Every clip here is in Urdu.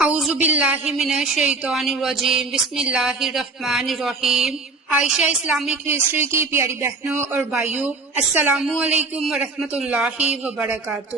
اعوذ باللہ من الشیطان الرجیم، بسم اللہ الرحمن الرحیم۔ عائشہ اسلامک ہسٹری کی پیاری بہنوں اور بھائیوں، السلام علیکم ورحمۃ اللہ وبرکاتہ۔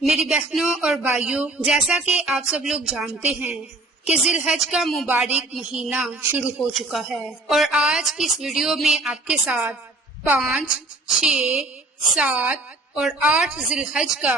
میری بہنوں اور بھائیوں، جیسا کہ آپ سب لوگ جانتے ہیں کہ ذی الحج کا مبارک مہینہ شروع ہو چکا ہے، اور آج اس ویڈیو میں آپ کے ساتھ 5، 6، 7 اور 8 ذی الحج کا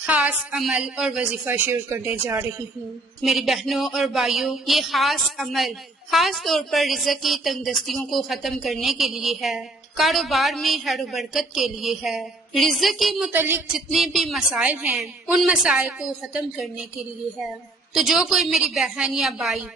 خاص عمل اور وظیفہ شیئر کرنے جا رہی ہوں۔ میری بہنوں اور بھائیوں، یہ خاص عمل خاص طور پر رزق کی تنگ دستیوں کو ختم کرنے کے لیے ہے، کاروبار میں خیر و برکت کے لیے ہے، رزق کے متعلق جتنے بھی مسائل ہیں ان مسائل کو ختم کرنے کے لیے ہے۔ تو جو کوئی میری بہن یا بھائی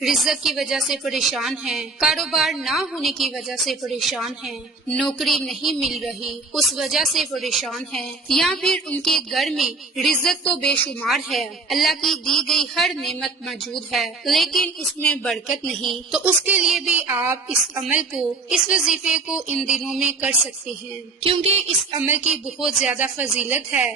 رزق کی وجہ سے پریشان ہیں، کاروبار نہ ہونے کی وجہ سے پریشان ہیں، نوکری نہیں مل رہی اس وجہ سے پریشان ہیں، یا پھر ان کے گھر میں رزق تو بے شمار ہے، اللہ کی دی گئی ہر نعمت موجود ہے لیکن اس میں برکت نہیں، تو اس کے لیے بھی آپ اس عمل کو، اس وظیفے کو ان دنوں میں کر سکتے ہیں، کیونکہ اس عمل کی بہت زیادہ فضیلت ہے،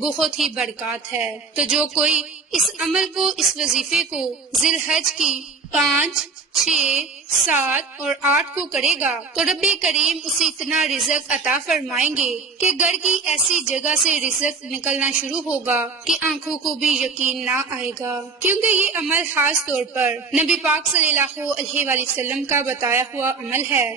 بہت ہی برکات ہے۔ تو جو کوئی اس عمل کو، اس وظیفے کو ذی الحج کی 5، 6، 7 اور 8 کو کرے گا تو رب کریم اسے اتنا رزق عطا فرمائیں گے کہ گھر کی ایسی جگہ سے رزق نکلنا شروع ہوگا کہ آنکھوں کو بھی یقین نہ آئے گا، کیونکہ یہ عمل خاص طور پر نبی پاک صلی اللہ علیہ وآلہ وسلم کا بتایا ہوا عمل ہے۔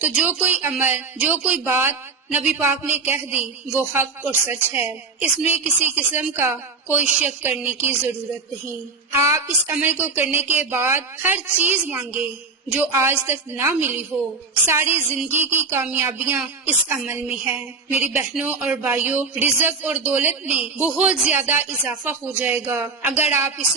تو جو کوئی عمل، جو کوئی بات نبی پاک نے کہہ دی وہ حق اور سچ ہے، اس میں کسی قسم کا کوئی شک کرنے کی ضرورت نہیں۔ آپ اس عمل کو کرنے کے بعد ہر چیز مانگے جو آج تک نہ ملی ہو، ساری زندگی کی کامیابیاں اس عمل میں ہیں۔ میری بہنوں اور بھائیوں، رزق اور دولت میں بہت زیادہ اضافہ ہو جائے گا اگر آپ اس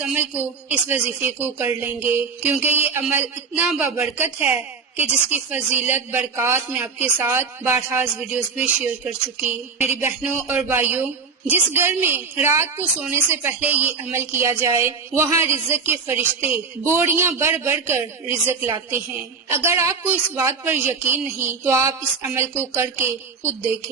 عمل کو، اس وظیفے کو کر لیں گے، کیونکہ یہ عمل اتنا بابرکت ہے کہ جس کی فضیلت، برکات میں آپ کے ساتھ بارہا ویڈیوز میں شیئر کر چکی۔ میری بہنوں اور بھائیوں، جس گھر میں رات کو سونے سے پہلے یہ عمل کیا جائے وہاں رزق کے فرشتے بوریاں بھر بھر کر رزق لاتے ہیں۔ اگر آپ کو اس بات پر یقین نہیں تو آپ اس عمل کو کر کے خود دیکھ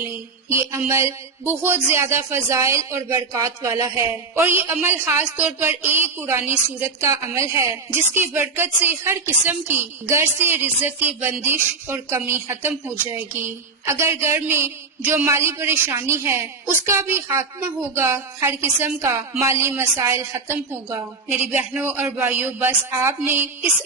لیں۔ یہ عمل بہت زیادہ فضائل اور برکات والا ہے، اور یہ عمل خاص طور پر ایک قرآنی سورت کا عمل ہے جس کی برکت سے ہر قسم کی گھر سے رزق کی بندش اور کمی ختم ہو جائے گی۔ اگر گھر میں جو مالی پریشانی ہے اس کا بھی خاتمہ ہوگا، ہر قسم کا مالی مسائل ختم ہوگا۔ میری بہنوں اور بھائیوں، بس آپ نے اس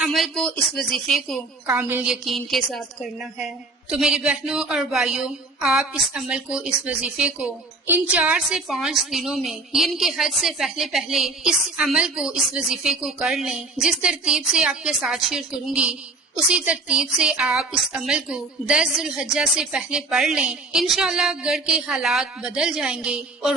عمل کو، اس وظیفے کو کامل یقین کے ساتھ کرنا ہے۔ تو میری بہنوں اور بھائیوں، آپ اس عمل کو، اس وظیفے کو ان 4 سے 5 دنوں میں، ان کے حج سے پہلے اس عمل کو، اس وظیفے کو کر لیں۔ جس ترتیب سے آپ کے ساتھ شیئر کروں گی اسی ترتیب سے آپ اس عمل کو 10 ذی الحجہ سے پہلے پڑھ لیں، انشاءاللہ گھر کے حالات بدل جائیں گے اور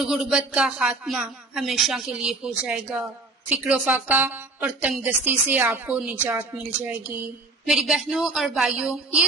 غربت کا خاتمہ ہمیشہ کے لیے ہو جائے گا، فقر و فاقہ اور تنگ دستی سے آپ کو نجات مل جائے گی۔ میری بہنوں اور بھائیوں، یہ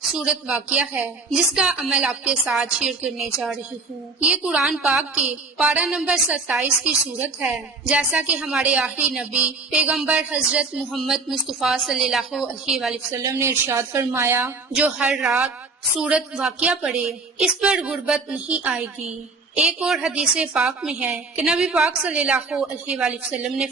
سورت واقعہ ہے جس کا عمل آپ کے ساتھ شیئر کرنے جا رہی ہوں۔ یہ قرآن پاک کے پارہ نمبر 27 کی سورت ہے، جیسا کہ ہمارے آخری نبی پیغمبر حضرت محمد مصطفیٰ صلی اللہ علیہ وآلہ وسلم نے ارشاد فرمایا، جو ہر رات سورت واقعہ پڑھے اس پر غربت نہیں آئے گی۔ ایک اور حدیث پاک میں ہے کہ نبی پاک صلی اللہ علیہ وآلہ وسلم نے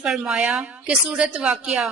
فرمایا کہ سورت واقعہ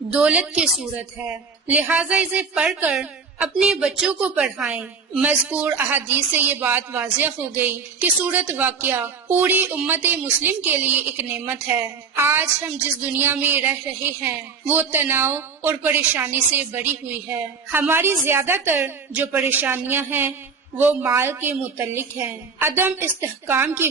دولت کی صورت ہے، لہٰذا اسے پڑھ کر اپنے بچوں کو پڑھائیں۔ مذکور احادیث سے یہ بات واضح ہو گئی کہ سورت واقعہ پوری امت مسلم کے لیے ایک نعمت ہے۔ آج ہم جس دنیا میں رہ رہے ہیں وہ تناؤ اور پریشانی سے بھری ہوئی ہے۔ ہماری زیادہ تر جو پریشانیاں ہیں وہ مال کے متعلق ہے، عدم استحکام کی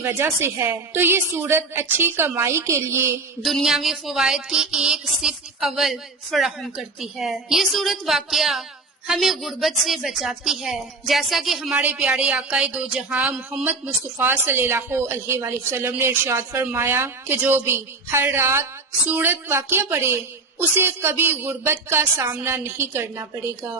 وجہ سے ہے۔ تو یہ صورت اچھی کمائی کے لیے دنیاوی فوائد کی ایک صفت اول فراہم کرتی ہے۔ یہ صورت واقعہ ہمیں غربت سے بچاتی ہے، جیسا کہ ہمارے پیارے آقا دو جہاں محمد مصطفیٰ صلی اللہ علیہ وآلہ وسلم نے ارشاد فرمایا کہ جو بھی ہر رات سورت واقعہ پڑھے اسے کبھی غربت کا سامنا نہیں کرنا پڑے گا۔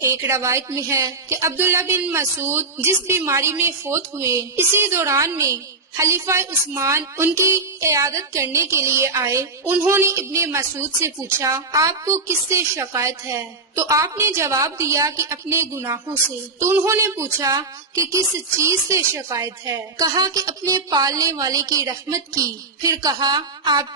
ایک روایت میں ہے کہ عبداللہ بن مسعود جس بیماری میں فوت ہوئے، اسی دوران میں خلیفہ عثمان ان کی عیادت کرنے کے لیے آئے۔ انہوں نے ابن مسعود سے پوچھا آپ کو کس سے شکایت ہے؟ تو آپ نے جواب دیا کہ اپنے گناہوں سے۔ تو انہوں نے پوچھا کہ کس چیز سے شکایت ہے؟ کہا کہ اپنے پالنے والے کی رحمت کی۔ پھر کہا آپ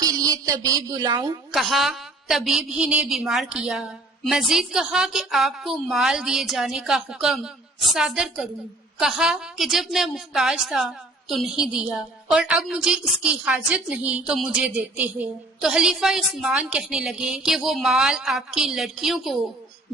کے لیے طبیب بلاؤں؟ کہا طبیب ہی نے بیمار کیا۔ مزید کہا کہ آپ کو مال دیے جانے کا حکم صادر کروں؟ کہا کہ جب میں محتاج تھا تو نہیں دیا، اور اب مجھے اس کی حاجت نہیں تو مجھے دیتے ہو۔ تو خلیفہ عثمان کہنے لگے کہ وہ مال آپ کی لڑکیوں کو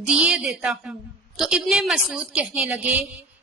دیے دیتا ہوں۔ تو ابن مسعود کہنے لگے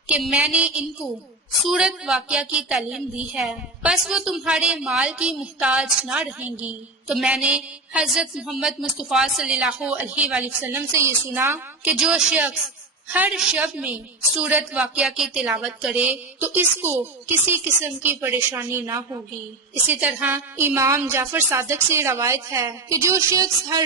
کہ میں نے ان کو سورت واقعہ کی تعلیم دی ہے، بس وہ تمہارے مال کی محتاج نہ رہیں گی۔ تو میں نے حضرت محمد مصطفیٰ صلی اللہ علیہ وآلہ وسلم سے یہ سنا کہ جو شخص ہر شب میں سورت واقعہ کی تلاوت کرے تو اس کو کسی قسم کی پریشانی نہ ہوگی۔ اسی طرح امام جعفر صادق سے روایت ہے کہ جو شخص ہر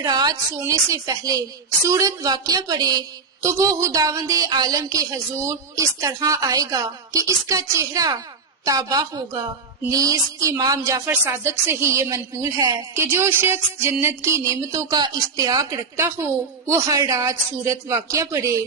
رات سونے سے پہلے سورت واقعہ پڑھے تو وہ خداوند عالم کے حضور اس طرح آئے گا کہ اس کا چہرہ تابہ ہوگا۔ نیز امام جعفر صادق سے ہی یہ منقول ہے کہ جو شخص جنت کی نعمتوں کا اشتیاق رکھتا ہو وہ ہر رات سورت واقعہ پڑھے،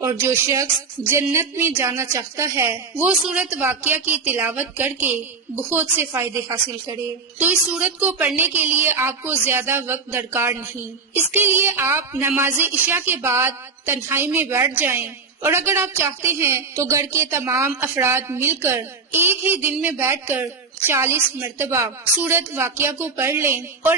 اور جو شخص جنت میں جانا چاہتا ہے وہ سورت واقعہ کی تلاوت کر کے بہت سے فائدے حاصل کرے۔ تو اس سورت کو پڑھنے کے لیے آپ کو زیادہ وقت درکار نہیں۔ اس کے لیے آپ نماز عشاء کے بعد تنہائی میں بیٹھ جائیں، اور اگر آپ چاہتے ہیں تو گھر کے تمام افراد مل کر ایک ہی دن میں بیٹھ کر 40 مرتبہ سورت واقعہ کو پڑھ لیں، اور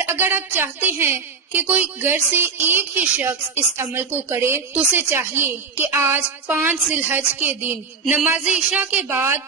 اگر آپ چاہتے ہیں کہ کوئی گھر سے ایک ہی شخص اس عمل کو کرے تو اسے چاہیے کہ آج 5 ذی الحج کے دن نماز عشاء کے بعد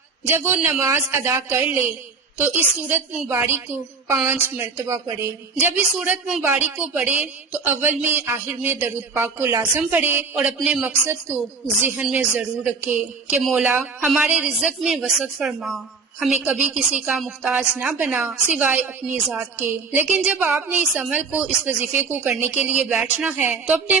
جب وہ نماز ادا کر لے تو اس سورت مبارک کو 5 مرتبہ پڑھے۔ جب اس سورت مبارک کو پڑھے تو اول میں آخر میں درود پاک کو لازم پڑھے، اور اپنے مقصد کو ذہن میں ضرور رکھے کہ مولا ہمارے رزق میں وسعت فرما، ہمیں کبھی کسی کا محتاج نہ بنا سوائے اپنی ذات کے۔ لیکن جب آپ نے اس عمل کو، اس وظیفے کو کرنے کے لیے بیٹھنا ہے تو اپنے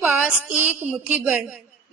پاس ایک مٹھی بھر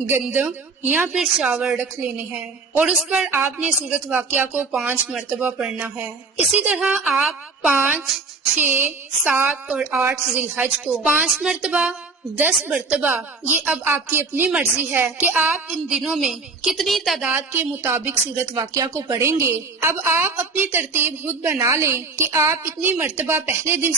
گندم یا پھر چاول رکھ لینے ہیں، اور اس پر آپ نے سورت واقعہ کو 5 مرتبہ پڑھنا ہے۔ اسی طرح آپ 5، 6، 7 اور 8 ذی الحج کو 5 مرتبہ، 10 مرتبہ، یہ اب آپ کی اپنی مرضی ہے کہ آپ ان دنوں میں کتنی تعداد کے مطابق سورت واقعہ کو پڑھیں گے۔ اب آپ اپنی ترتیب خود بنا لیں کہ آپ اتنی مرتبہ پہلے دن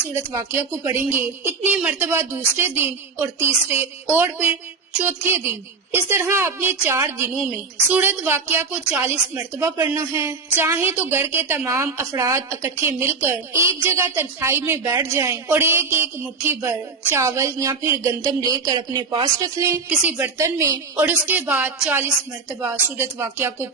سورت واقعہ کو پڑھیں گے، اتنی مرتبہ دوسرے دن، اور تیسرے، اور پھر چوتھے دن۔ اس طرح اپنے 4 دنوں میں سورت واقعہ کو 40 مرتبہ پڑھنا ہے۔ چاہے تو گھر کے تمام افراد اکٹھے مل کر ایک جگہ تنہائی میں بیٹھ جائیں اور ایک ایک مٹھی بھر چاول یا پھر گندم لے کر اپنے پاس رکھ لیں کسی برتن میں، اور اس کے بعد 40 مرتبہ سورت واقعہ کو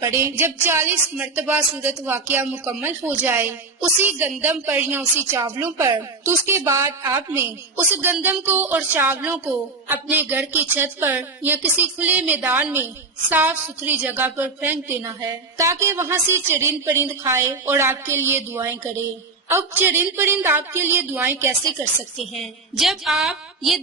پڑھیں۔ جب 40 مرتبہ سورت واقعہ مکمل ہو جائے اسی گندم پر یا اسی چاولوں پر، تو اس کے بعد آپ نے اس گندم کو اور چاولوں کو اپنے گھر کی چھت پر یا کسی کھلے میدان میں صاف ستھری جگہ پر پھینک دینا ہے تاکہ وہاں سے چرند پرند کھائے اور آپ کے لیے دعائیں کرے۔ اب چرند پرند آپ کے لیے دعائیں کیسے کر سکتے ہیں؟ جب آپ یہ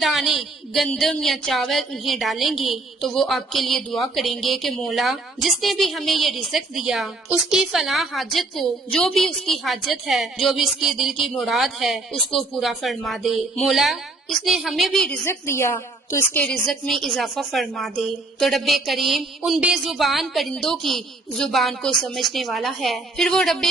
دانے گندم یا چاول انہیں ڈالیں گے تو وہ آپ کے لیے دعا کریں گے کہ مولا جس نے بھی ہمیں یہ رزق دیا اس کی فلاں حاجت کو، جو بھی اس کی حاجت ہے، جو بھی اس کے دل کی مراد ہے، اس کو پورا فرما دے۔ مولا اس نے ہمیں بھی رزق دیا تو اس کے رزق میں اضافہ فرما دے۔ تو رب کریم ان بے زبان پرندوں کی زبان کو سمجھنے والا ہے، پھر وہ رب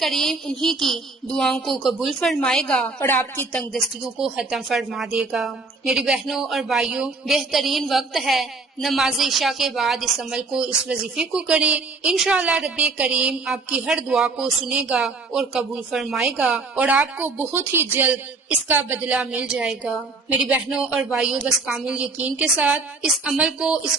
کریم انہی کی دعاؤں کو قبول فرمائے گا اور آپ کی تنگ دستیوں کو ختم فرما دے گا۔ میری بہنوں اور بھائیوں، بہترین وقت ہے نماز عشاء کے بعد اس عمل کو، اس وظیفے کو کریں۔ انشاءاللہ رب کریم آپ کی ہر دعا کو سنے گا اور قبول فرمائے گا، اور آپ کو بہت ہی جلد اس کا بدلہ مل جائے گا۔ میری بہنوں اور بھائیوں، بس کامل یقین کے ساتھ اس عمل کو، اس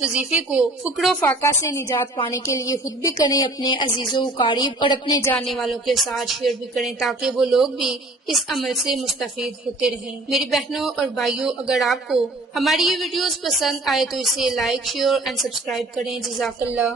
وظیفے کو فقر و فاقہ سے نجات پانے کے لیے خود بھی کریں، اپنے عزیزوں قریب اور اپنے جاننے والوں کے ساتھ شیئر بھی کریں تاکہ وہ لوگ بھی اس عمل سے مستفید ہوتے رہیں۔ میری بہنوں اور بھائیوں، اگر آپ کو ہماری یہ ویڈیوز پسند آئے تو اسے لائک، شیئر اینڈ سبسکرائب کریں۔ جزاک اللہ۔